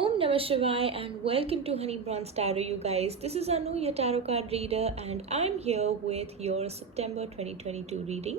Om Namah Shivaya and welcome to Honey Bronze Tarot, you guys. This is Anu, your tarot card reader, and I'm here with your September 2022 reading.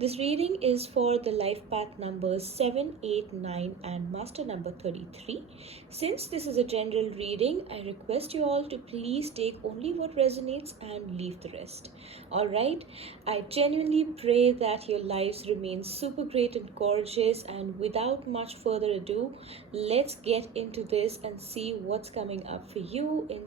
This reading is for the life path numbers 7, 8, 9, and master number 33. Since this is a general reading, I request you all to please take only what resonates and leave the rest. Alright, I genuinely pray that your lives remain super great and gorgeous, and without much further ado, let's get into this and see what's coming up for you in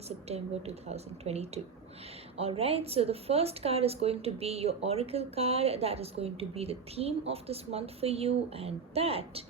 September 2022. Alright, so the first card is going to be your oracle card. That is going to be the theme of this month for you, and that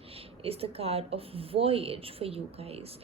is the card of voyage for you guys.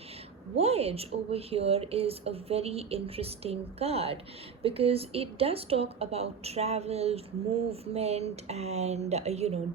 Voyage over here is a very interesting card because it does talk about travel, movement, and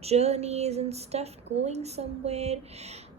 journeys and stuff, going somewhere.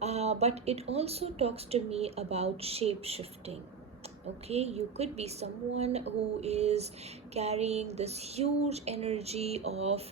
But it also talks to me about shape shifting. Okay, you could be someone who is carrying this huge energy of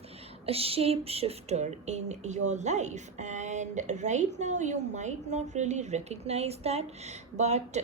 a shapeshifter in your life, and right now you might not really recognize that, but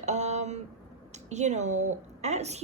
as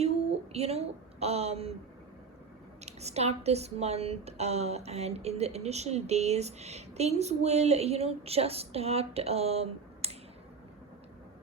start this month, and in the initial days, things will just start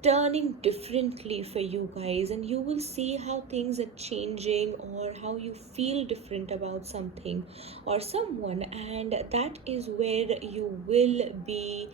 turning differently for you guys, and you will see how things are changing or how you feel different about something or someone, and that is where you will be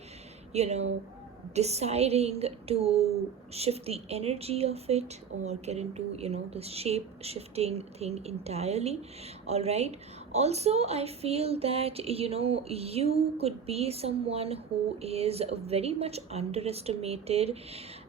deciding to shift the energy of it or get into the shape shifting thing entirely. All right, also I feel that you could be someone who is very much underestimated,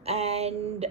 and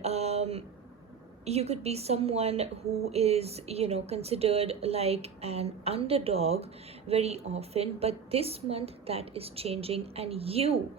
you could be someone who is considered like an underdog very often, but this month that is changing, and you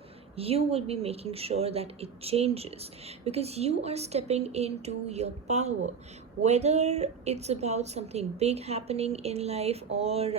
will be making sure that it changes because you are stepping into your power, whether it's about something big happening in life or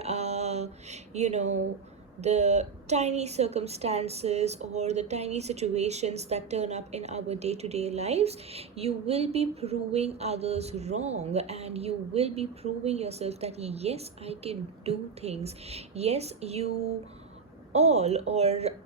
you know the tiny circumstances or the tiny situations that turn up in our day-to-day lives. You will be proving others wrong, and you will be proving yourself that yes, I can do things. Yes, you all or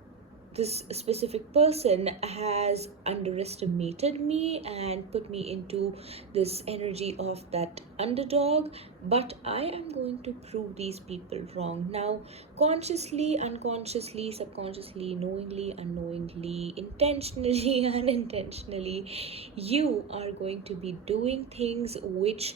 this specific person has underestimated me and put me into this energy of that underdog, but I am going to prove these people wrong. Now, consciously, unconsciously, subconsciously, knowingly, unknowingly, intentionally, unintentionally, you are going to be doing things which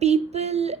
people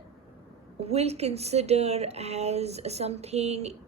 will consider as something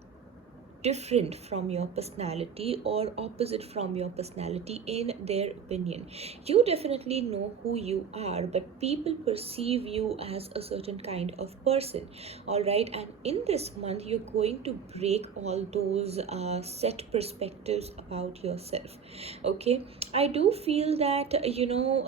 different from your personality or opposite from your personality in their opinion. You definitely know who you are, but people perceive you as a certain kind of person. All right, and in this month you're going to break all those set perspectives about yourself. Okay, I do feel that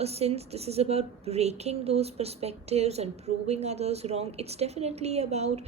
since this is about breaking those perspectives and proving others wrong, it's definitely about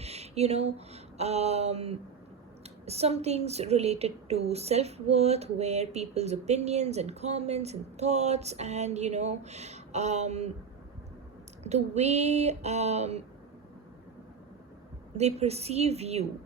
some things related to self-worth, where people's opinions and comments and thoughts and um, the way they perceive you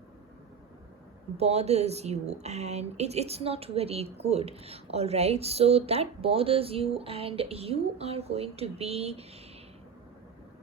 bothers you, and it's not very good. All right, so that bothers you, and you are going to be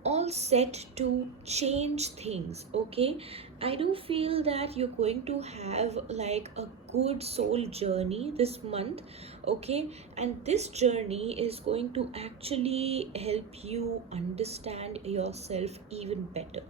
all set to change things. Okay, I do feel that you're going to have like a good soul journey this month. Okay, and this journey is going to actually help you understand yourself even better.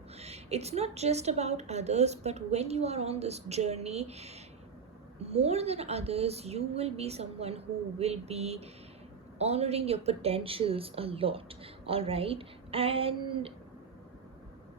It's not just about others, but when you are on this journey, more than others, you will be someone who will be honoring your potentials a lot. All right, and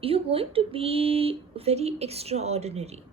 you're going to be very extraordinary.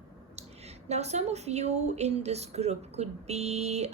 Now, some of you in this group could be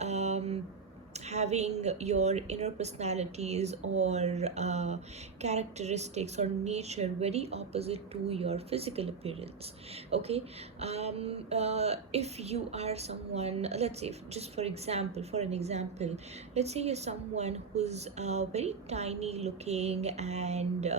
having your inner personalities or characteristics or nature very opposite to your physical appearance. Okay. If you are someone, let's say, just for example, for an example, let's say you're someone who's very tiny looking, and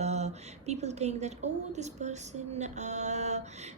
people think that, oh, this person,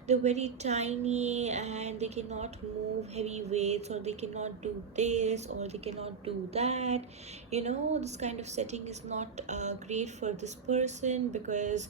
they're very tiny and they cannot move heavy weights, or they cannot do this, or they cannot do that. This kind of setting is not great for this person because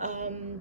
um,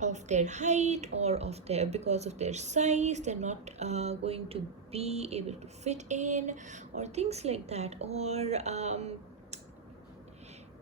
of their height, or of their because of their size, they're not going to be able to fit in, or things like that. Or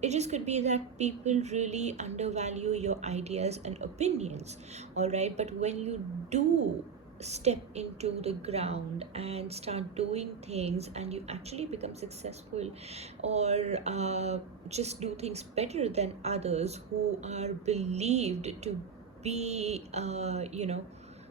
it just could be that people really undervalue your ideas and opinions. All right, but when you do step into the ground and start doing things, and you actually become successful, or just do things better than others who are believed to be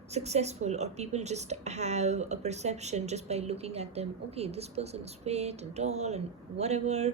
successful, or people just have a perception just by looking at them, okay, this person is fit and tall and whatever,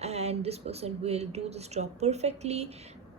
and this person will do this job perfectly,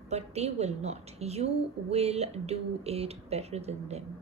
but they will not. You will do it better than them,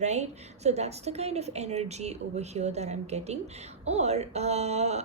right? So that's the kind of energy over here that I'm getting. Or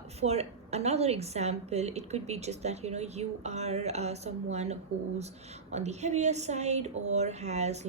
for another example, it could be just that you are someone who's on the heavier side, or has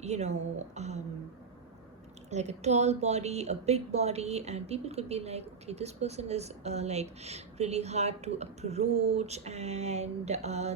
you know um, like a tall body, a big body, and people could be like, okay, this person is like really hard to approach, and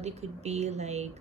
they could be like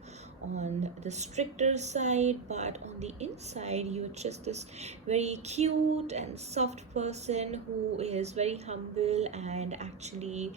on the stricter side, but on the inside you're just this very cute and soft person who is very humble and actually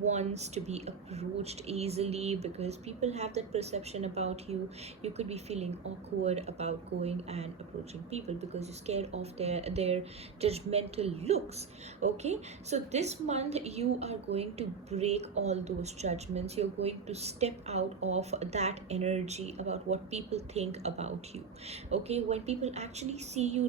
wants to be approached easily, because people have that perception about you. You could be feeling awkward about going and approaching people because you're scared of their judgmental looks. Okay, so this month you are going to break all those judgments. You're going to step out of that energy about what people think about you. Okay, when people actually see you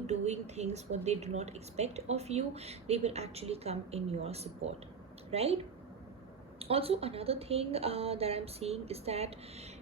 doing things what they do not expect of you, they will actually come in your support, right? Also, another thing that I'm seeing is that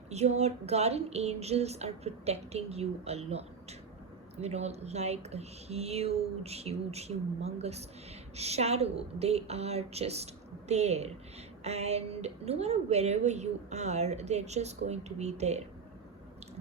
your guardian angels are protecting you a lot. Like a huge, humongous shadow. They are just there. And no matter wherever you are, they're just going to be there.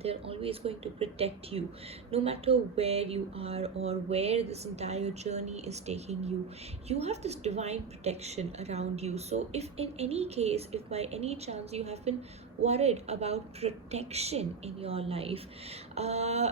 They're always going to protect you, no matter where you are or where this entire journey is taking you. You have this divine protection around you. So if in any case, if by any chance you have been worried about protection in your life,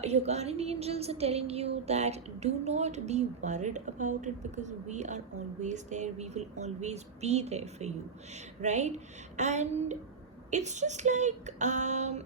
your guardian angels are telling you that do not be worried about it, because we are always there. We will always be there for you, right? And it's just like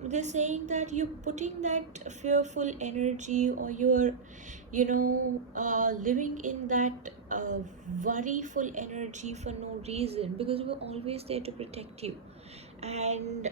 they're saying that you're putting that fearful energy, or you're living in that worryful energy for no reason, because we're always there to protect you. And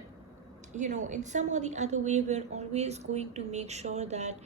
in some or the other way, we're always going to make sure that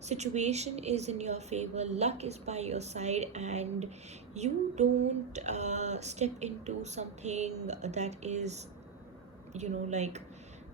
situation is in your favor, luck is by your side, and you don't step into something that is like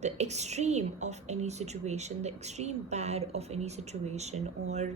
the extreme of any situation, the extreme bad of any situation, or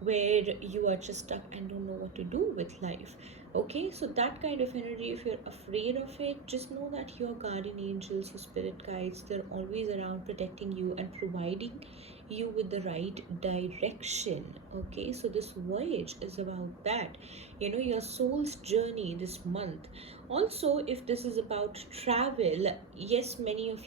where you are just stuck and don't know what to do with life. Okay, so that kind of energy, if you're afraid of it, just know that your guardian angels, your spirit guides, they're always around protecting you and providing you with the right direction. Okay, so this voyage is about that, your soul's journey this month. Also, if this is about travel, yes, many of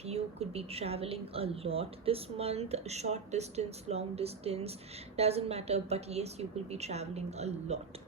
you could be traveling a lot this month, short distance, long distance, doesn't matter, but yes, you will be traveling a lot.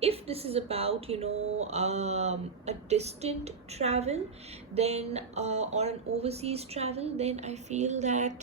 If this is about a distant travel, then or an overseas travel, then I feel that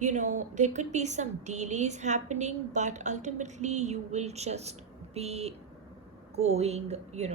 there could be some delays happening, but ultimately you will just be going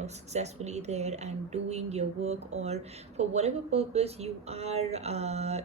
successfully there and doing your work, or for whatever purpose you are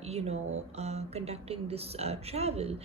conducting this travel,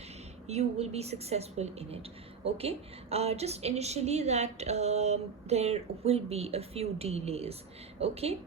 you will be successful in it. Okay, just initially that there will be a few delays. Okay,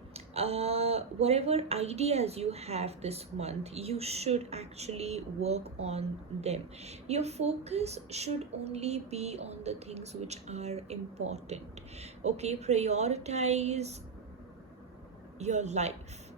whatever ideas you have this month, you should actually work on them. Your focus should only be on the things which are important. Okay, prioritize your life.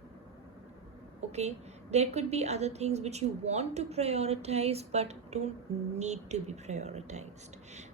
Okay, there could be other things which you want to prioritize but don't need to be prioritized.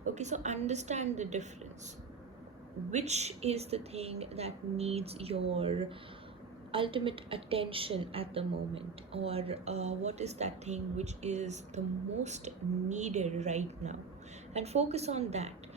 Okay, so understand the difference. Which is the thing that needs your ultimate attention at the moment, or what is that thing which is the most needed right now, and focus on that.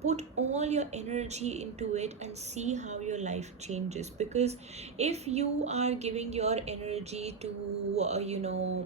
Put all your energy into it and see how your life changes, because if you are giving your energy to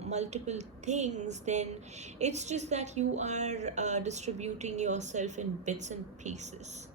multiple things, then it's just that you are distributing yourself in bits and pieces.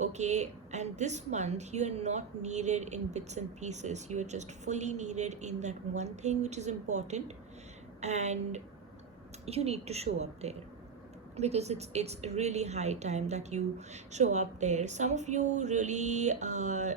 Okay, and this month you are not needed in bits and pieces, you are just fully needed in that one thing which is important, and you need to show up there, because it's really high time that you show up there. Some of you really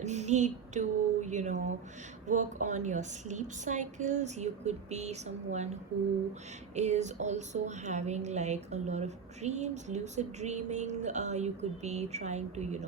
need to work on your sleep cycles. You could be someone who is also having like a lot of dreams, lucid dreaming. You could be trying to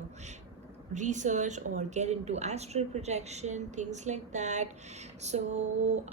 research or get into astral projection, things like that. So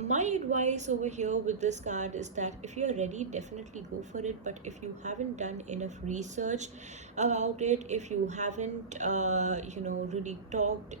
my advice over here with this card is that if you're ready, definitely go for it. But if you haven't done enough research about it, if you haven't really talked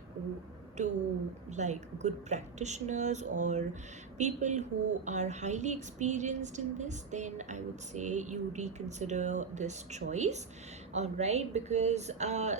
to like good practitioners or people who are highly experienced in this, then I would say you reconsider this choice. All right, because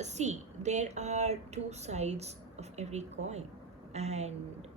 see, there are two sides of every coin, and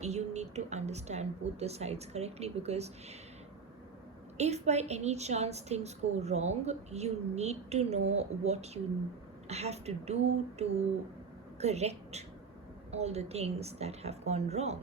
you need to understand both the sides correctly, because if by any chance things go wrong, you need to know what you have to do to correct all the things that have gone wrong.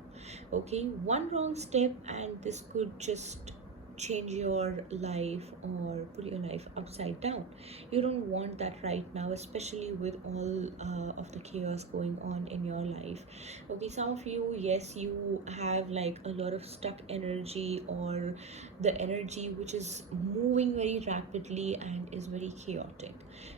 Okay, one wrong step and this could just change your life or put your life upside down. You don't want that right now, especially with all of the chaos going on in your life. Okay, some of you, yes, you have like a lot of stuck energy, or the energy which is moving very rapidly and is very chaotic.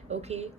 Okay,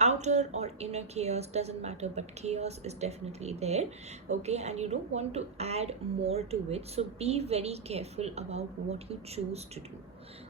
outer or inner chaos doesn't matter, but chaos is definitely there. Okay, and you don't want to add more to it, so be very careful about what you choose to do.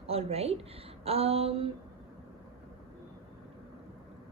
All right, um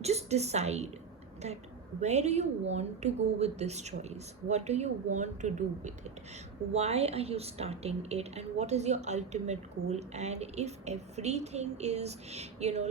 just decide that where do you want to go with this choice, what do you want to do with it, why are you starting it, and what is your ultimate goal. And if everything is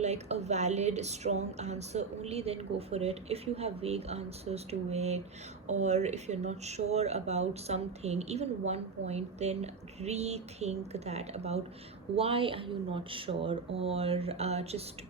like a valid strong answer, only then go for it. If you have vague answers to it, or if you're not sure about something, even one point, then rethink that about why are you not sure, or just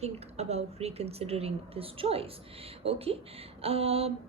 think about reconsidering this choice. Okay,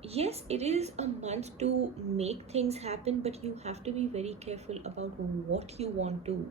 yes, it is a month to make things happen, but you have to be very careful about what you want to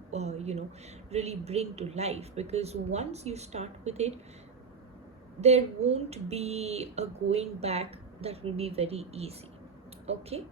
really bring to life, because once you start with it, there won't be a going back. That will be very easy. Okay,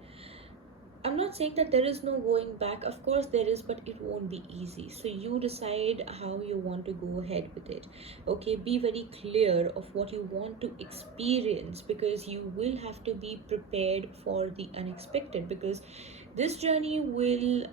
I'm not saying that there is no going back. Of course, there is, but it won't be easy. So you decide how you want to go ahead with it. Okay, be very clear of what you want to experience, because you will have to be prepared for the unexpected. Because this journey will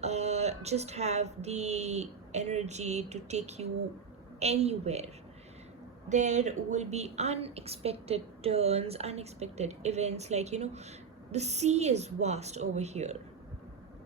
just have the energy to take you anywhere. There will be unexpected turns, unexpected events, like the sea is vast over here,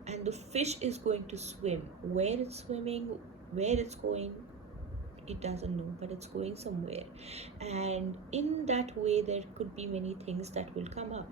and the fish is going to swim. Where it's swimming, where it's going, it doesn't know, but it's going somewhere. And in that way, there could be many things that will come up.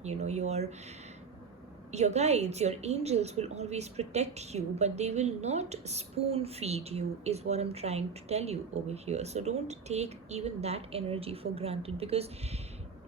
Your guides, your angels will always protect you, but they will not spoon feed you, is what I'm trying to tell you over here. So don't take even that energy for granted, because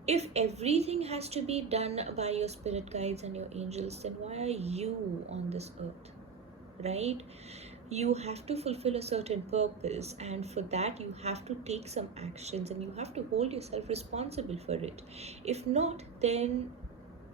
if everything has to be done by your spirit guides and your angels, then why are you on this earth, right? You have to fulfill a certain purpose, and for that you have to take some actions and you have to hold yourself responsible for it. If not, then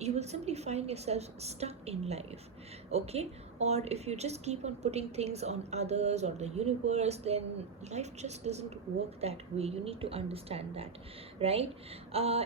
you will simply find yourself stuck in life. Okay, or if you just keep on putting things on others or the universe, then life just doesn't work that way. You need to understand that, right?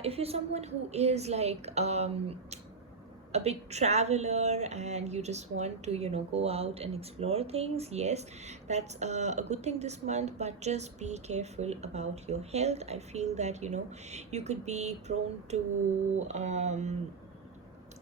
If you're someone who is like a big traveler and you just want to go out and explore things, yes, that's a good thing this month, but just be careful about your health. I feel that you could be prone to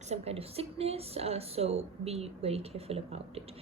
some kind of sickness, so be very careful about it.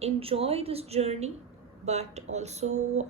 Enjoy this journey, but also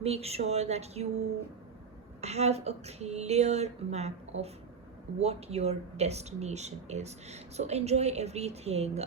make sure that you have a clear map of what your destination is. So enjoy everything,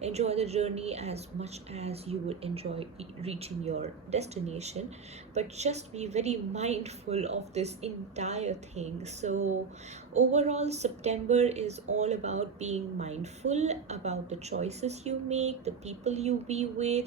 enjoy the journey as much as you would enjoy reaching your destination, but just be very mindful of this entire thing. So overall, September is all about being mindful about the choices you make, the people you be with,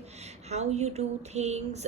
how you do things,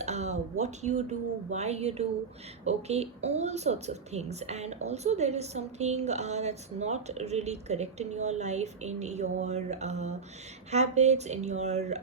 what you do, why you do, okay, all sorts of things. And also there is something that's not really correct in your life, in your habits, in your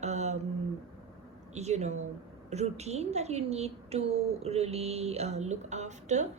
you know routine, that you need to really look after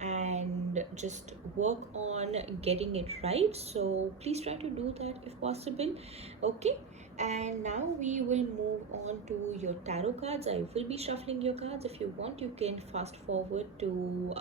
and just work on getting it right. So please try to do that if possible. Okay, and now we will move on to your tarot cards. I will be shuffling your cards. If you want, you can fast forward to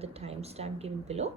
the timestamp given below.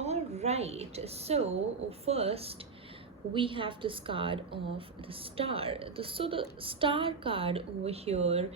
All right, so first we have this card of the star. So the star card over here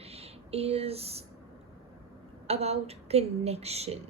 is about connection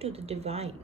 to the divine.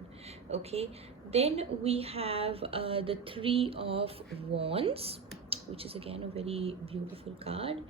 Okay, then we have the three of wands, which is again a very beautiful card.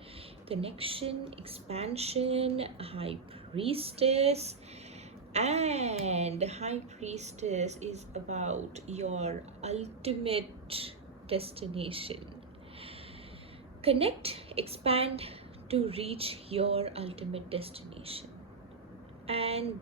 Connection, expansion, high priestess. And high priestess is about your ultimate destination. Connect, expand to reach your ultimate destination. And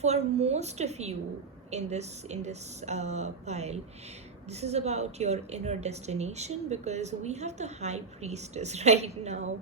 for most of you in this pile, this is about your inner destination, because we have the high priestess right now,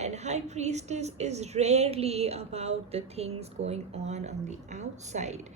and high priestess is rarely about the things going on the outside.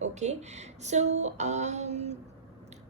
Okay, so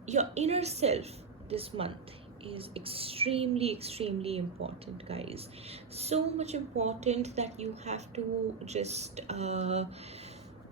your inner self this month is extremely important, guys. So much important that you have to just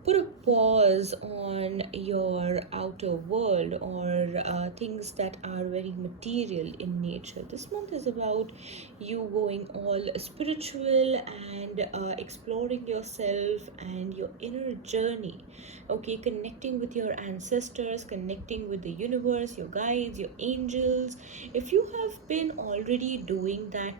put a pause on your outer world, or things that are very material in nature. This month is about you going all spiritual and exploring yourself and your inner journey. Okay, connecting with your ancestors, connecting with the universe, your guides, your angels. If you have been already doing that,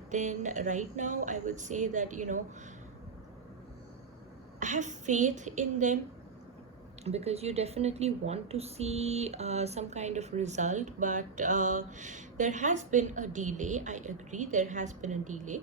then right now I would say that have faith in them, because you definitely want to see some kind of result. But there has been a delay. I agree, there has been a delay.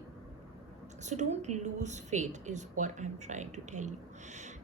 So don't lose faith, is what I'm trying to tell you.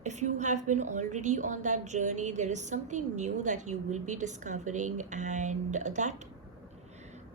If you have been already on that journey, there is something new that you will be discovering, and that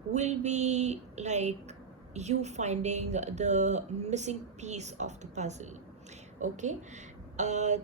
will be like you finding the missing piece of the puzzle. Okay,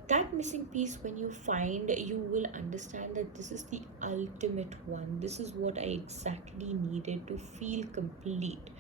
that missing piece, when you find, you will understand that this is the ultimate one. This is what I exactly needed to feel complete.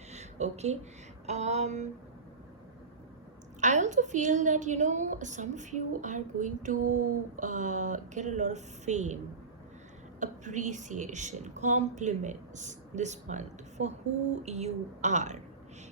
Okay, um I also feel that some of you are going to get a lot of fame, appreciation, compliments this month for who you are,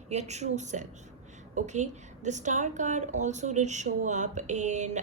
your true self. Okay, The star card also did show up in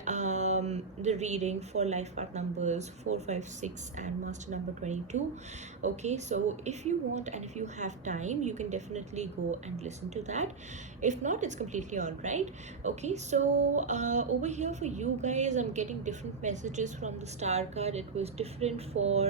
the reading for life path numbers 456 and master number 22. Okay, so if you want and if you have time, you can definitely go and listen to that. If not, it's completely all right. Okay, so over here for you guys, I'm getting different messages from the star card. It was different for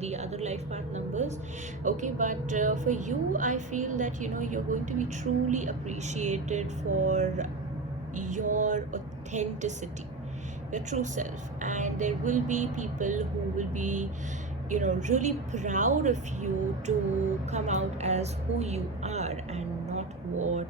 the other life path numbers. Okay, but for you, I feel that you're going to be truly appreciated for your authenticity, your true self, and there will be people who will be really proud of you to come out as who you are and not what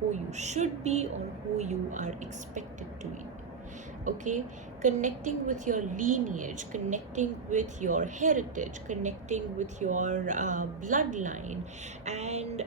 who you should be or who you are expected to be. Okay, connecting with your lineage, connecting with your heritage, connecting with your bloodline, and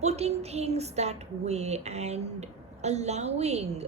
putting things that way and allowing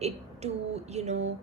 it to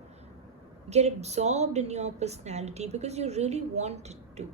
get absorbed in your personality because you really want it to.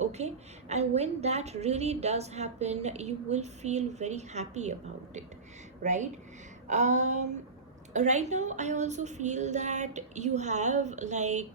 Okay, and when that really does happen, you will feel very happy about it, right? um right now I also feel that you have like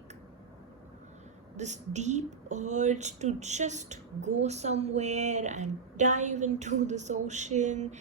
this deep urge to just go somewhere and dive into this ocean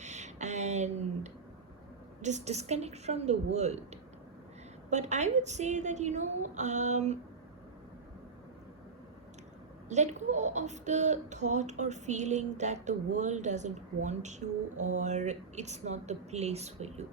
and just disconnect from the world. But I would say that let go of the thought or feeling that the world doesn't want you or it's not the place for you.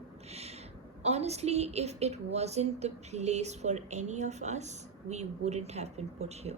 Honestly, if it wasn't the place for any of us, we wouldn't have been put here.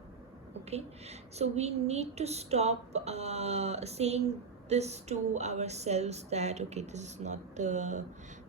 Okay, so we need to stop saying this to ourselves that okay, this is not the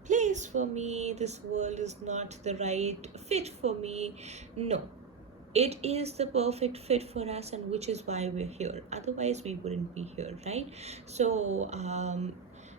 place for me, this world is not the right fit for me. No, it is the perfect fit for us, and which is why we're here. Otherwise we wouldn't be here, right? So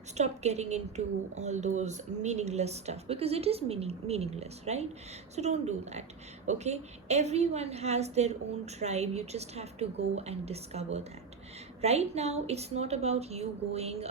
stop getting into all those meaningless stuff because it is meaningless, right? So don't do that. Okay, everyone has their own tribe. You just have to go and discover that. Right now it's not about you going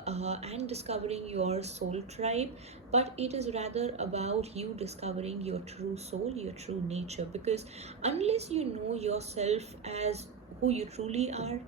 and discovering your soul tribe, but it is rather about you discovering your true soul, your true nature. Because unless you know yourself as who you truly are,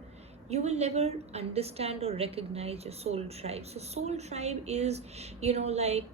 you will never understand or recognize your soul tribe. So soul tribe is like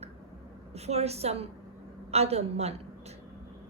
for some other month.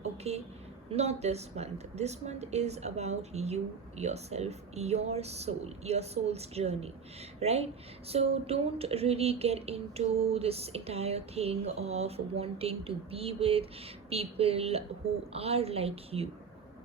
Okay, not this month. This month is about you, yourself, your soul, your soul's journey, right? So don't really get into this entire thing of wanting to be with people who are like you,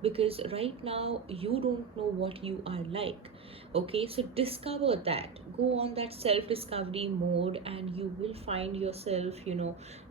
because right now you don't know what you are like. Okay, so discover that, go on that self discovery mode, and you will find yourself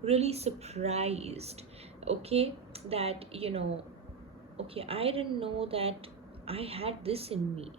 really surprised. Okay, that okay, I didn't know that I had this in me.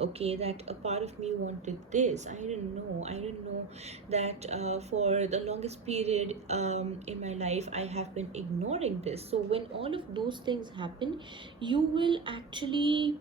Okay, that a part of me wanted this. I didn't know that for the longest period in my life I have been ignoring this. So when all of those things happen, you will actually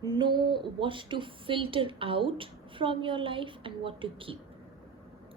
know what to filter out from your life and what to keep.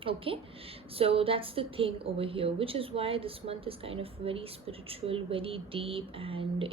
Okay, so that's the thing over here, which is why this month is kind of very spiritual, very deep, and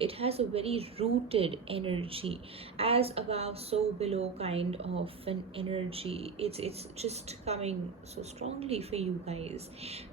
it has a very rooted energy, as above so below kind of an energy. It's just coming so strongly for you guys,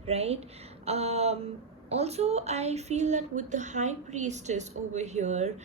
right? Also I feel that with the high priestess over here,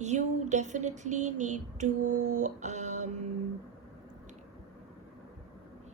you definitely need to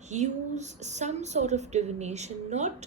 use some sort of divination, not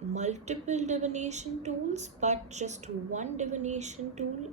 multiple divination tools, but just one divination tool,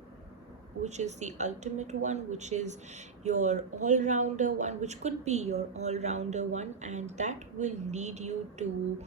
which is the ultimate one, which is your all-rounder one, which could be your all-rounder one, and that will lead you to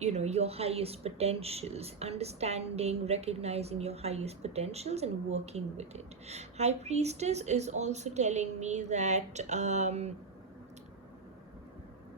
your highest potentials, understanding, recognizing your highest potentials and working with it. High priestess is also telling me that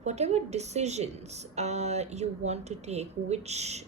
whatever decisions you want to take, which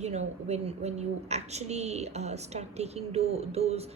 when you actually start taking those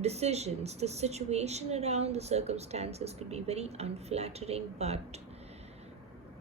decisions, the situation around the circumstances could be very unflattering, but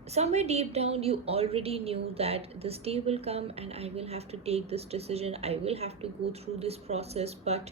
somewhere deep down you already knew that this day will come and I will have to take this decision, I will have to go through this process, but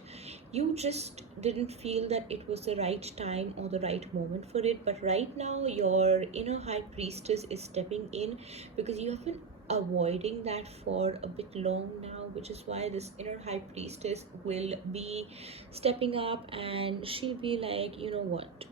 you just didn't feel that it was the right time or the right moment for it. But right now your inner high priestess is stepping in, because you have been avoiding that for a bit long now, which is why this inner high priestess will be stepping up, and she'll be like, you know what,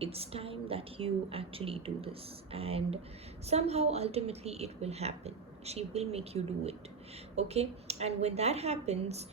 it's time that you actually do this, and somehow ultimately it will happen. She will make you do it. Okay, and when that happens,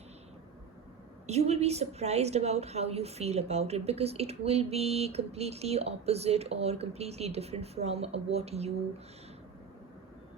you will be surprised about how you feel about it, because it will be completely opposite or completely different from what you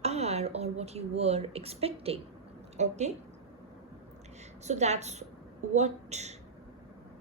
are or what you were expecting. Okay, so that's what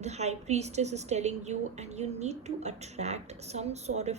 the high priestess is telling you, and you need to attract some sort of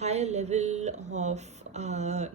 higher level of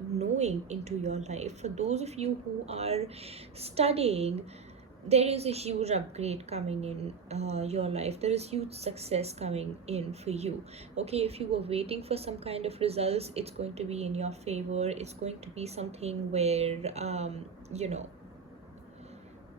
knowing into your life. For those of you who are studying, there is a huge upgrade coming in your life. There is huge success coming in for you. Okay, if you were waiting for some kind of results, it's going to be in your favor. It's going to be something where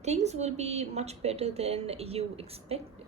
things will be much better than you expected.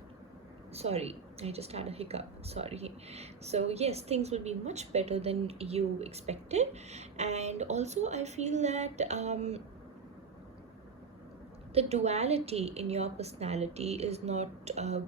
Sorry, I just had a hiccup, sorry. So yes, things will be much better than you expected. And also I feel that the duality in your personality is not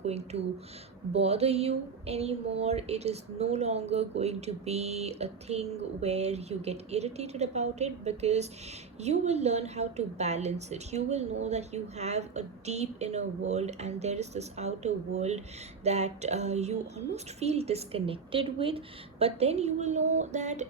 going to bother you anymore. It is no longer going to be a thing where you get irritated about it, because you will learn how to balance it. You will know that you have a deep inner world and there is this outer world that you almost feel disconnected with. But then you will know that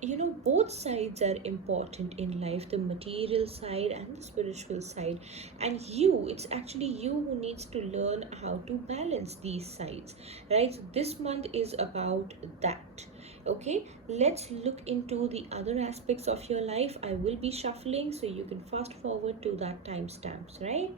both sides are important in life, the material side and the spiritual side. And it's actually you who needs to learn how to balance these sides, right? So this month is about that. Okay, let's look into the other aspects of your life. I will be shuffling, so you can fast forward to that timestamps, right?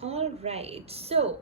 All right, so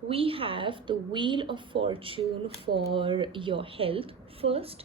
we have the Wheel of Fortune for your health first,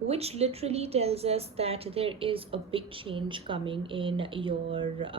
which literally tells us that there is a big change coming in your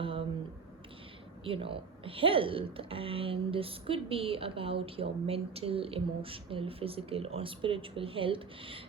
health, and this could be about your mental, emotional, physical or spiritual health.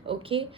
Okay,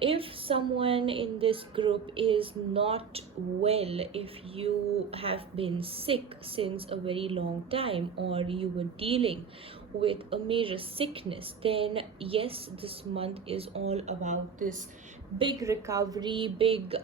if someone in this group is not well, if you have been sick since a very long time or you were dealing with a major sickness, then yes, this month is all about this big recovery, big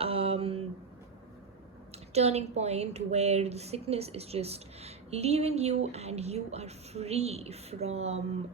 turning point where the sickness is just leaving you and you are free from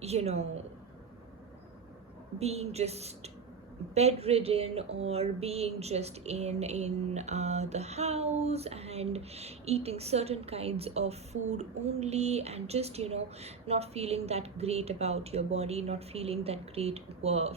you know being just bedridden or being just in the house and eating certain kinds of food only, and just not feeling that great about your body, not feeling that great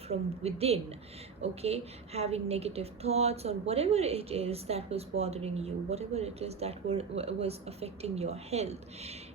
from within. Okay, having negative thoughts or whatever it is that was bothering you, whatever it is that was affecting your health,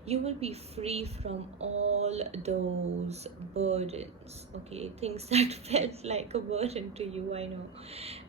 you will be free from all those burdens. Okay, things that felt like a burden to you, I know.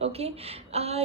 Okay,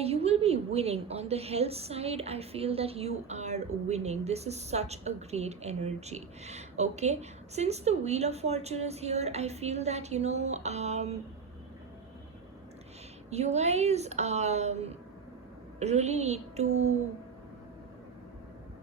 you will be winning on the health side. I feel that you are winning. This is such a great energy. Okay, since the Wheel of Fortune is here, I feel that you guys really need to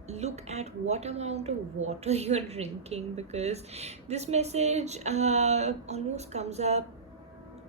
look at what amount of water you're drinking, because this message almost comes up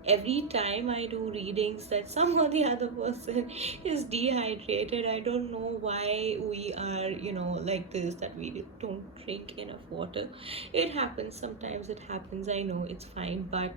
every time I do readings that some or the other person is dehydrated. I don't know why we are, like this, that we don't drink enough water. It happens sometimes, it happens. I know it's fine, but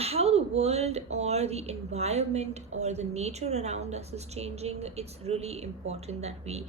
how the world or the environment or the nature around us is changing, it's really important that we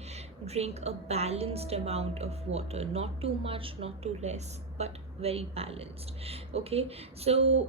drink a balanced amount of water, not too much, not too less, but very balanced. Okay, so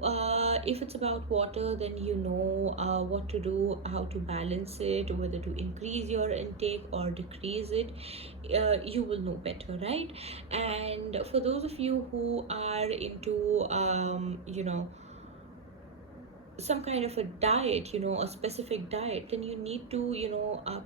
if it's about water, then you know what to do, how to balance it, whether to increase your intake or decrease it. You will know better, right? And for those of you who are into some kind of a diet, a specific diet, then you need to,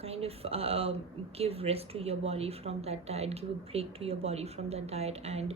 kind of give rest to your body from that diet, give a break to your body from that diet. And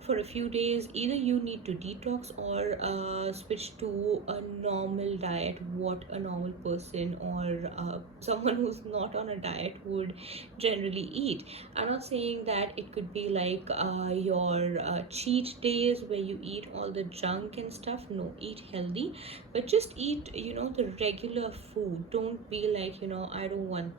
for a few days, either you need to detox or switch to a normal diet, what a normal person or someone who's not on a diet would generally eat. I'm not saying that it could be like your cheat days where you eat all the junk and stuff. No, eat healthy, but just eat, the regular food. Don't be like, I don't want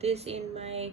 this in my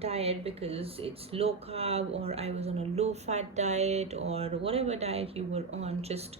diet because it's low carb, or I was on a low fat diet, or whatever diet you were on. Just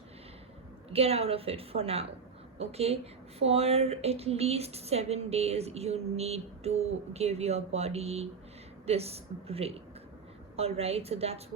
get out of it for now. Okay, for at least 7 days you need to give your body this break. All right, so that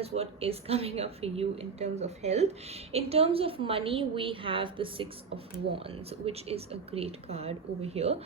is what is coming up for you in terms of health. In terms of money, we have the Six of Wands, which is a great card over here.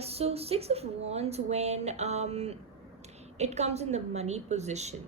So Six of Wands, when it comes in the money position,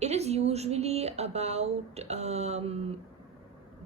it is usually about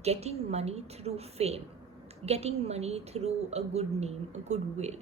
getting money through fame, getting money through a good name, a goodwill.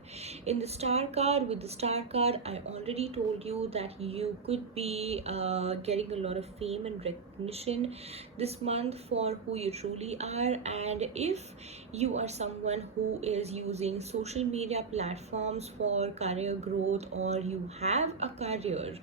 In the star card, with the star card, I already told you that you could be getting a lot of fame and recognition this month for who you truly are. And if you are someone who is using social media platforms for career growth, or you have a career,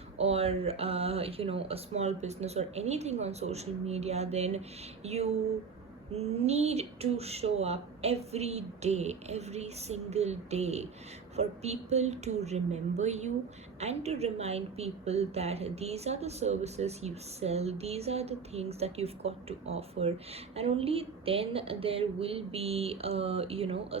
or a small business or anything on social media, then you need to show up every day, every single day, for people to remember you, and to remind people that these are the services you sell, these are the things that you've got to offer. And only then there will be a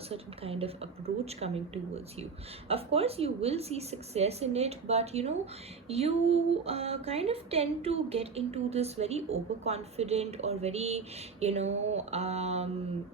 certain kind of approach coming towards you. Of course you will see success in it, but you kind of tend to get into this very overconfident or very you know um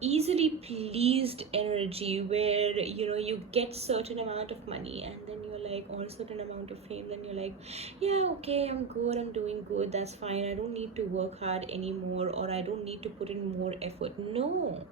easily pleased energy, where you get certain amount of money, and then you're like, or a certain amount of fame, then you're like, yeah, okay, I'm good, I'm doing good, that's fine, I don't need to work hard anymore, or I don't need to put in more effort. No,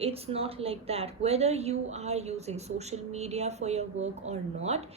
it's not like that. Whether you are using social media for your work or not,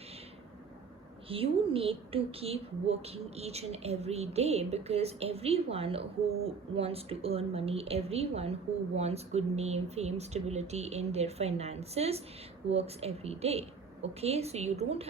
you need to keep working each and every day, because everyone who wants to earn money, everyone who wants good name, fame, stability in their finances, works every day. Okay, so you don't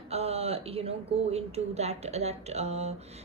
go into that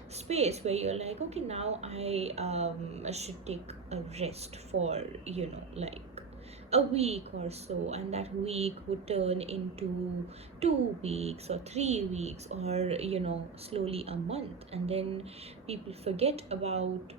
space where you're like, okay, now I should take a rest for like a week or so, and that week would turn into 2 weeks or 3 weeks, or slowly a month, and then people forget about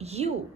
you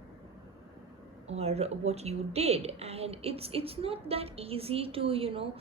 or what you did. And it's not that easy to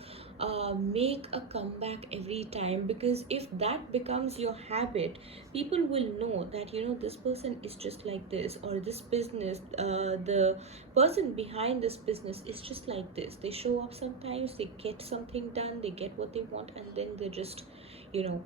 make a comeback every time, because if that becomes your habit, people will know that this person is just like this, or this business, the person behind this business is just like this. They show up sometimes, they get something done, they get what they want, and then they're just you know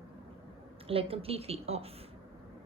like completely off.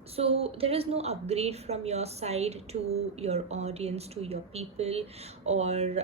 So there is no upgrade from your side to your audience, to your people, or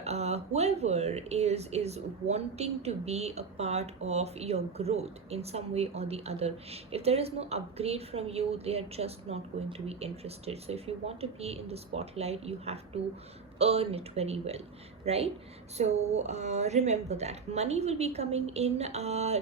whoever is wanting to be a part of your growth in some way or the other. If there is no upgrade from you, they are just not going to be interested. So if you want to be in the spotlight, you have to earn it very well, right? So remember that money will be coming in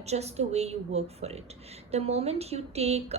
just the way you work for it. The moment you take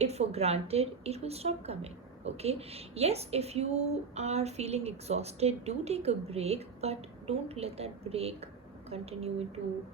it for granted, it will stop coming. Okay, yes, if you are feeling exhausted, do take a break, but don't let that break continue into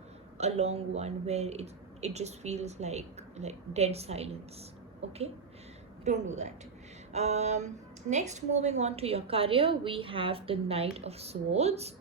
a long one where it just feels like dead silence. Okay, don't do that. Next, moving on to your career, we have the Knight of Swords.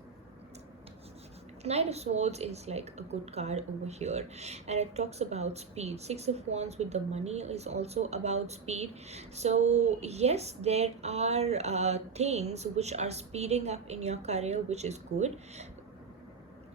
Knight of Swords is like a good card over here, and it talks about speed. Six of Wands with the money is also about speed. So yes, there are things which are speeding up in your career, which is good.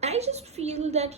I just feel that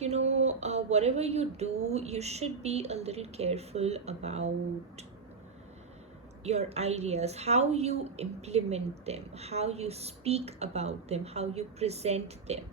whatever you do, you should be a little careful about your ideas, how you implement them, how you speak about them, how you present them.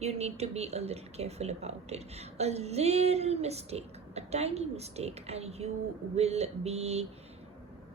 You need to be a little careful about it. A little mistake, a tiny mistake, and you will be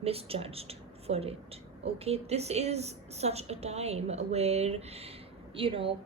misjudged for it. Okay, this is such a time where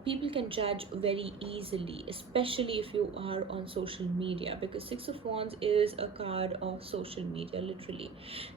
people can judge very easily, especially if you are on social media, because Six of Wands is a card of social media, literally.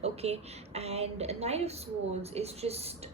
Okay, and Knight of Swords is just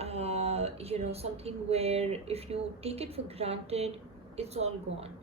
something where if you take it for granted, it's all gone.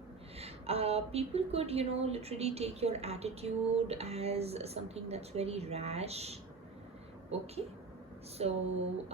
People could literally take your attitude as something that's very rash. Okay, so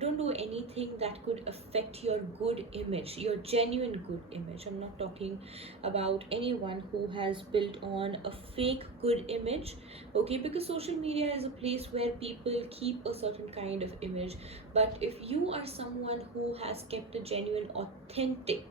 don't do anything that could affect your good image, your genuine good image. I'm not talking about anyone who has built on a fake good image. Okay, because social media is a place where people keep a certain kind of image, but if you are someone who has kept a genuine, authentic,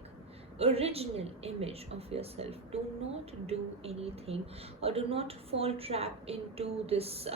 original image of yourself, do not do anything, or do not fall trap into this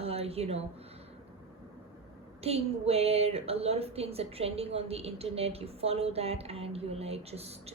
thing where a lot of things are trending on the internet. You follow that and you're like just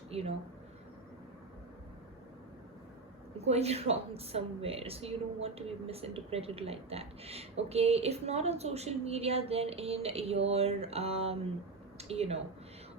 going wrong somewhere, so you don't want to be misinterpreted like that. Okay, if not on social media, then in your you know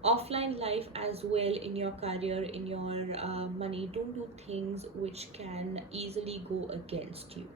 offline life as well, in your career, in your money, don't do things which can easily go against you,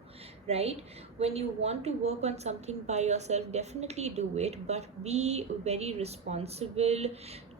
right? When you want to work on something by yourself, definitely do it, but be very responsible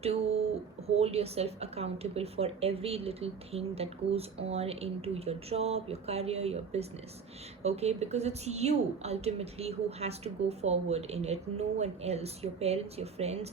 to hold yourself accountable for every little thing that goes on into your job, your career, your business. Okay, because it's you ultimately who has to go forward in it, no one else. Your parents, your friends,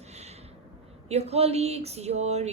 your colleagues, your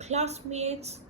classmates,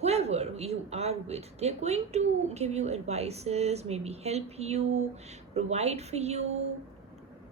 whoever you are with, they're going to give you advices, maybe help you, provide for you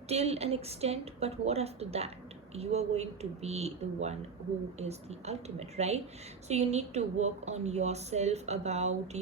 till an extent, but what after that? You are going to be the one who is the ultimate, right? So you need to work on yourself about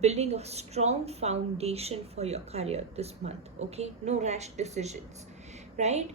building a strong foundation for your career this month. Okay, no rash decisions, right?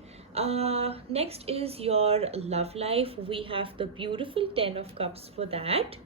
Next is your love life. We have the beautiful 10 of cups for that.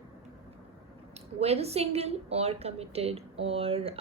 Whether single or committed or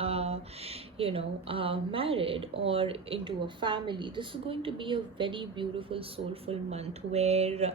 married or into a family, this is going to be a very beautiful soulful month where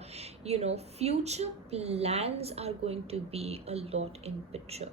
future plans are going to be a lot in picture.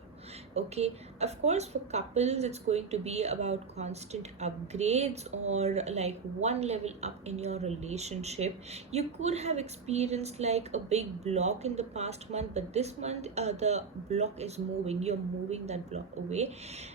Okay, of course, for couples, it's going to be about constant upgrades or like one level up in your relationship. You could have experienced like a big block in the past month, but this month the block is moving. You're moving that block away,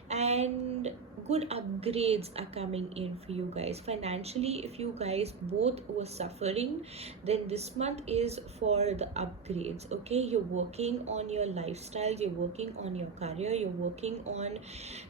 and good upgrades are coming in for you guys financially. If you guys both were suffering, then this month is for the upgrades. Okay, you're working on your lifestyle, you're working on your career, you're working on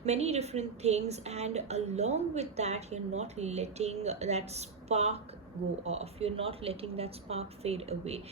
many different things, and along with that, you're not letting that spark go off, you're not letting that spark fade away.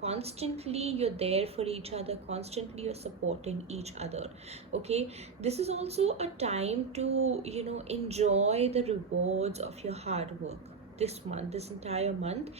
Constantly you're there for each other, constantly you're supporting each other. Okay, this is also a time to enjoy the rewards of your hard work this month, this entire month.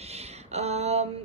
um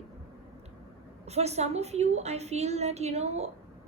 for some of you, I feel that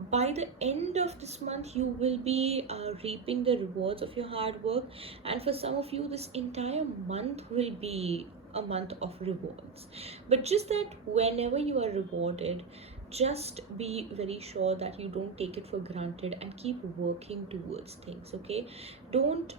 by the end of this month you will be reaping the rewards of your hard work, and for some of you this entire month will be a month of rewards. But just that whenever you are rewarded, just be very sure that you don't take it for granted and keep working towards things. Okay, don't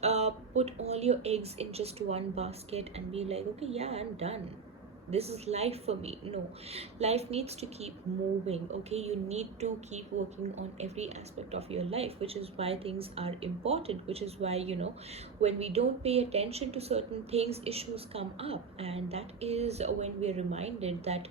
put all your eggs in just one basket and be like, okay, yeah, I'm done, this is life for me. No, life needs to keep moving. Okay, you need to keep working on every aspect of your life, which is why things are important, which is why, when we don't pay attention to certain things, issues come up, and that is when we're reminded that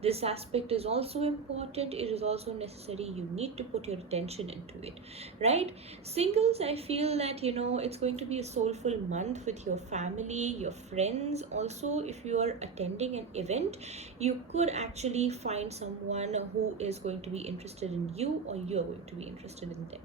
this aspect is also important, it is also necessary, you need to put your attention into it, right? Singles, I feel that it's going to be a soulful month with your family, your friends. Also, if you are attending an event, you could actually find someone who is going to be interested in you, or you're going to be interested in them,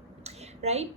right?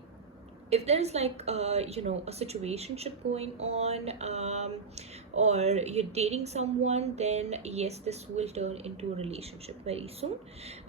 If there is like a situationship going on, or you're dating someone, then yes, this will turn into a relationship very soon.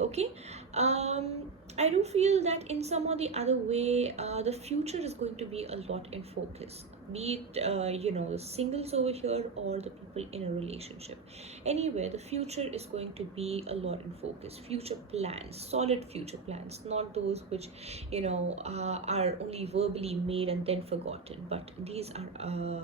Okay. I do feel that in some or the other way, the future is going to be a lot in focus, be it the singles over here or the people in a relationship. Anyway, the future is going to be a lot in focus. Future plans, solid future plans, not those which are only verbally made and then forgotten, but these are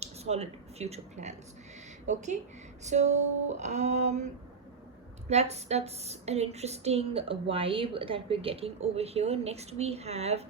solid future plans. Okay. So that's an interesting vibe that we're getting over here. Next we have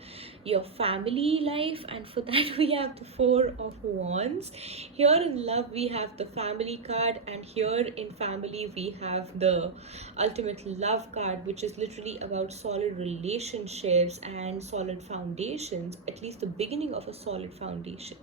your family life, and for that we have the Four of Wands. Here in love we have the family card, and here in family we have the ultimate love card, which is literally about solid relationships and solid foundations, at least the beginning of a solid foundation.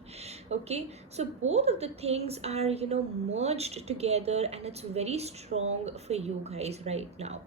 Okay, so both of the things are merged together, and it's very strong for you guys right now.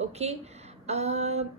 Okay.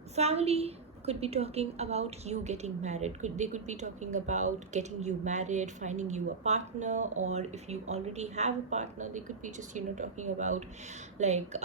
Family could be talking about you getting married, they could be talking about getting you married, finding you a partner, or if you already have a partner, they could be just talking about like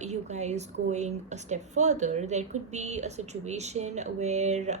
you guys going a step further. There could be a situation where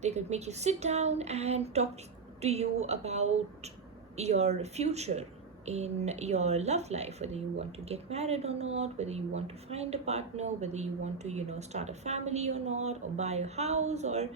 they could make you sit down and talk to you about your future in your love life, whether you want to get married or not, whether you want to find a partner, whether you want to start a family or not, or buy a house, or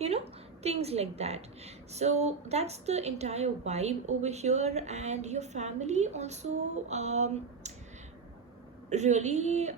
you know things like that. So that's the entire vibe over here. And your family also really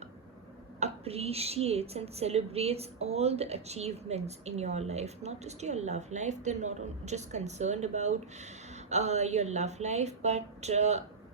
appreciates and celebrates all the achievements in your life, not just your love life. They're not just concerned about your love life, but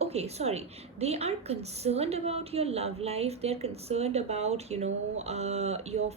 okay, sorry, they are concerned about your love life. They're concerned about your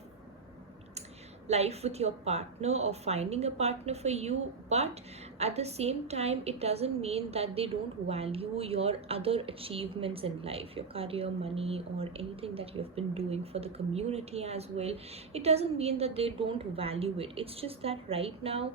life with your partner, or finding a partner for you. But at the same time, it doesn't mean that they don't value your other achievements in life, your career, money, or anything that you've been doing for the community as well. It doesn't mean that they don't value it. It's just that right now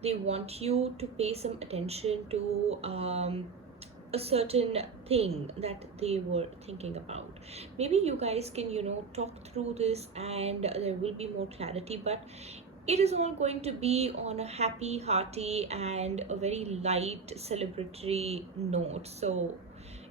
they want you to pay some attention to a certain thing that they were thinking about. Maybe you guys can talk through this, and there will be more clarity. But it is all going to be on a happy, hearty, and a very light celebratory note. So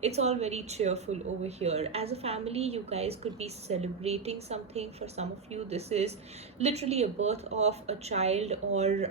it's all very cheerful over here. As a family, you guys could be celebrating something. For some of you, this is literally a birth of a child, or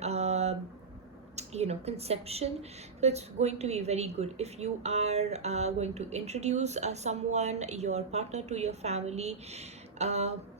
conception. So it's going to be very good if you are going to introduce someone, your partner, to your family.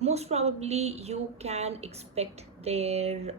Most probably you can expect their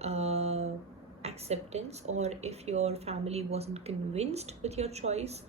acceptance, or if your family wasn't convinced with your choice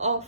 of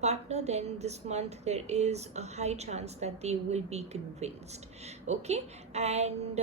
partner, then this month there is a high chance that they will be convinced. Okay. And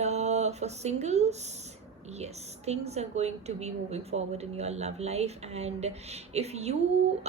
for singles, yes, things are going to be moving forward in your love life. And if you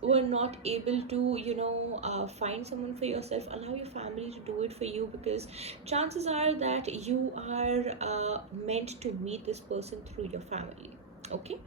were not able to find someone for yourself, allow your family to do it for you, because chances are that you are meant to meet this person through your family. Okay.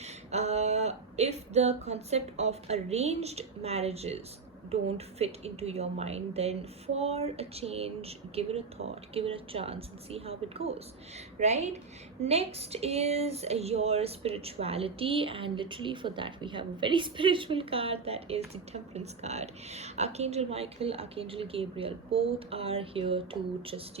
If the concept of arranged marriages don't fit into your mind, then for a change, give it a thought, give it a chance, and see how it goes, right? Next is your spirituality, and literally for that, we have a very spiritual card, that is the Temperance card. Archangel Michael, Archangel Gabriel, both are here to just,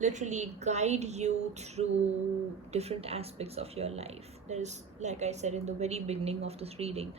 literally guide you through different aspects of your life. There's, like I said in the very beginning of this reading,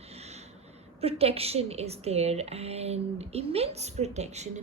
protection is there, and immense protection,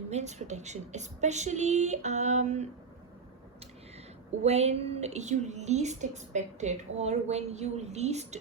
especially when you least expect it, or when you least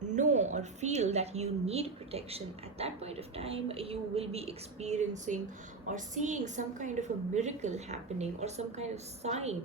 know or feel that you need protection. At that point of time, you will be experiencing or seeing some kind of a miracle happening, or some kind of sign,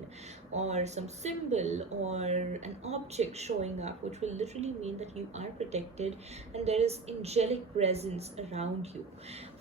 or some symbol, or an object showing up, which will literally mean that you are protected and there is angelic presence around you.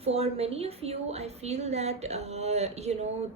For many of you, I feel that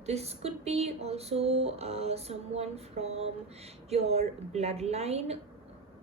this could be also someone from your bloodline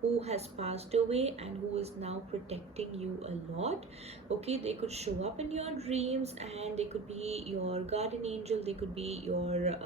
who has passed away and who is now protecting you a lot. Okay, they could show up in your dreams, and they could be your guardian angel, they could be your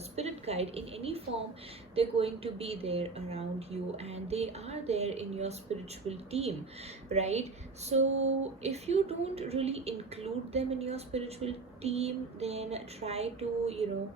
spirit guide in any form. They're going to be there around you, and they are there in your spiritual team, right? So if you don't really include them in your spiritual team, then try to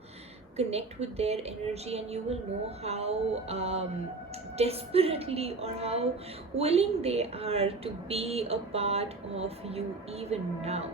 connect with their energy, and you will know how desperately, or how willing they are to be a part of you even now.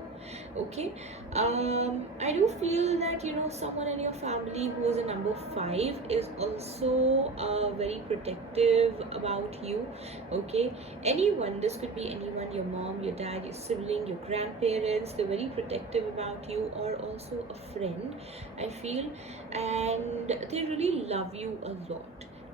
Okay, I do feel that someone in your family who is a number 5 is also very protective about you. Okay, anyone, this could be anyone, your mom, your dad, your sibling, your grandparents, they're very protective about you, or also a friend, I feel, and they really love you a lot.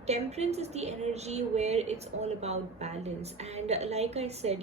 Temperance is the energy where it's all about balance, and like I said,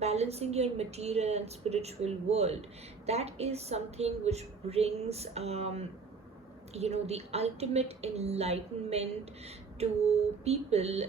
balancing your material and spiritual world, that is something which brings the ultimate enlightenment to people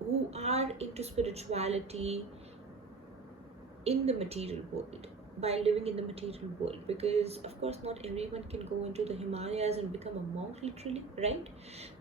who are into spirituality in the material world, by living in the material world, because of course not everyone can go into the Himalayas and become a monk literally, right?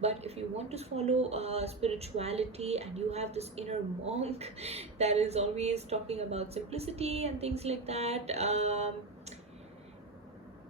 But if you want to follow spirituality, and you have this inner monk that is always talking about simplicity and things like that,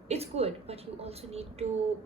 it's good, but you also need to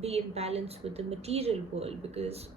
be in balance with the material world, because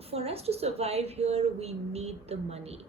for us to survive here, we need the money.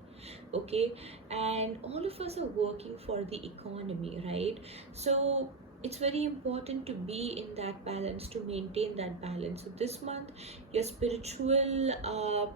Okay, and all of us are working for the economy, right? So it's very important to be in that balance, to maintain that balance. So this month, your spiritual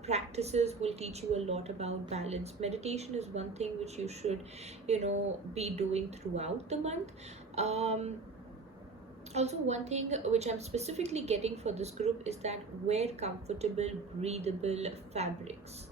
practices will teach you a lot about balance. Meditation is one thing which you should be doing throughout the month. Also, one thing which I'm specifically getting for this group is that wear comfortable, breathable fabrics.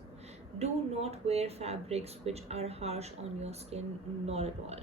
Do not wear fabrics which are harsh on your skin, not at all.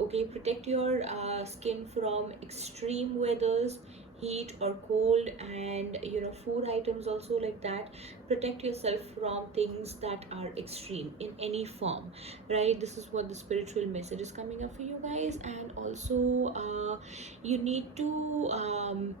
Okay, protect your skin from extreme weathers, heat or cold, and food items also like that. Protect yourself from things that are extreme in any form, right? This is what the spiritual message is coming up for you guys. And also you need to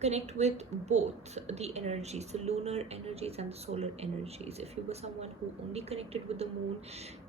connect with both the energies, the lunar energies and the solar energies. If you were someone who only connected with the moon,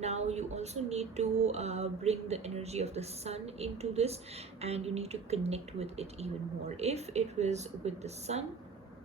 now you also need to bring the energy of the sun into this, and you need to connect with it even more. If it was with the sun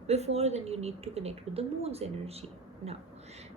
before, then you need to connect with the moon's energy now.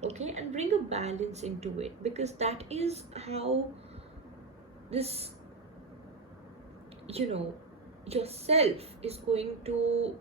Okay, and bring a balance into it, because that is how this yourself is going to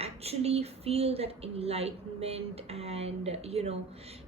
actually feel that enlightenment, and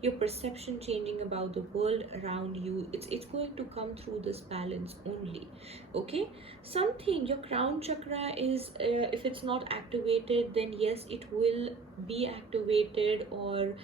your perception changing about the world around you. It's going to come through this balance only. Okay, something, your crown chakra is if it's not activated, then yes, it will be activated, or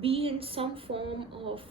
be in some form of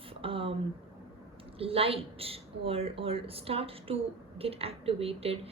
light, or start to get activated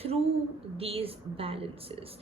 through these balances.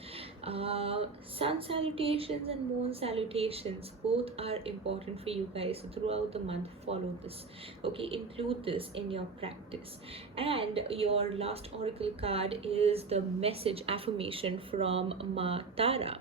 Sun salutations and moon salutations both are important for you guys. So throughout the month, follow this. Okay, include this in your practice. And your last oracle card is the message affirmation from Ma Tara.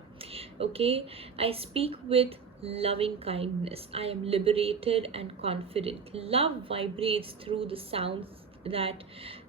Okay, I speak with loving kindness. I am liberated and confident. Love vibrates through the sounds that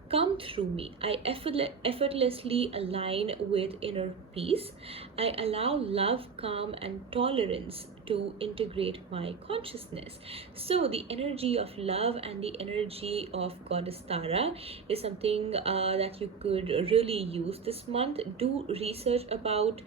come through me. I effortlessly align with inner peace. I allow love, calm, and tolerance to integrate my consciousness. So, the energy of love and the energy of Goddess Tara is something that you could really use this month. Do research about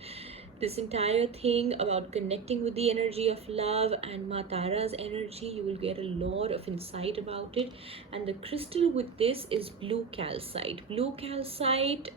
this entire thing about connecting with the energy of love and Matara's energy. You will get a lot of insight about it. And the crystal with this is blue calcite. Blue calcite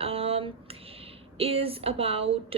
is about,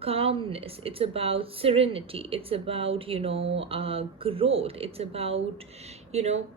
calmness. It's about serenity. It's about, growth. It's about, you know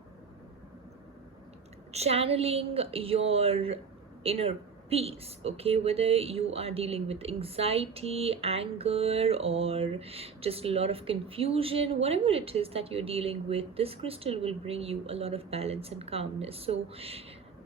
channeling your inner peace. Okay, whether you are dealing with anxiety, anger, or just a lot of confusion, whatever it is that you're dealing with, this crystal will bring you a lot of balance and calmness. So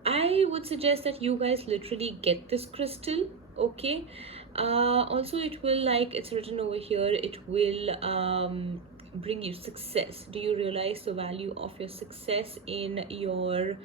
I would suggest that you guys literally get this crystal. Okay, also it will, like it's written over here, it will bring you success. Do you realize the value of your success in your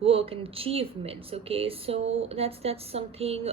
work and achievements? Okay, so that's something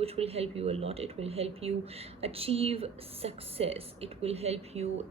which will help you a lot. It will help you achieve success. It will help you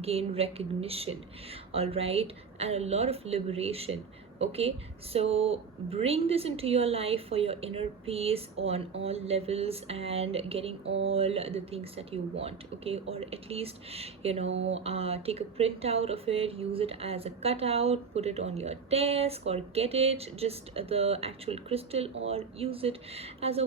gain recognition, all right, and a lot of liberation. Okay, so bring this into your life for your inner peace on all levels and getting all the things that you want. Okay, or at least take a print out of it, use it as a cutout, put it on your desk, or get it just the actual crystal, or use it as a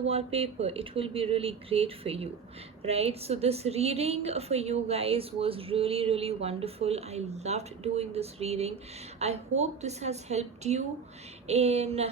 wallpaper. It will be really great for you, right? So this reading for you guys was really wonderful. I loved doing this reading. I hope this has helped you in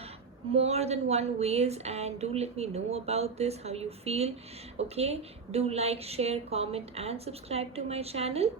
more than one ways, and do let me know about this, how you feel. Okay, do like, share, comment, and subscribe to my channel,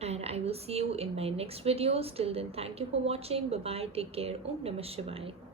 and I will see you in my next videos. Till then, thank you for watching. Bye bye, take care. Om Namah Shivaya.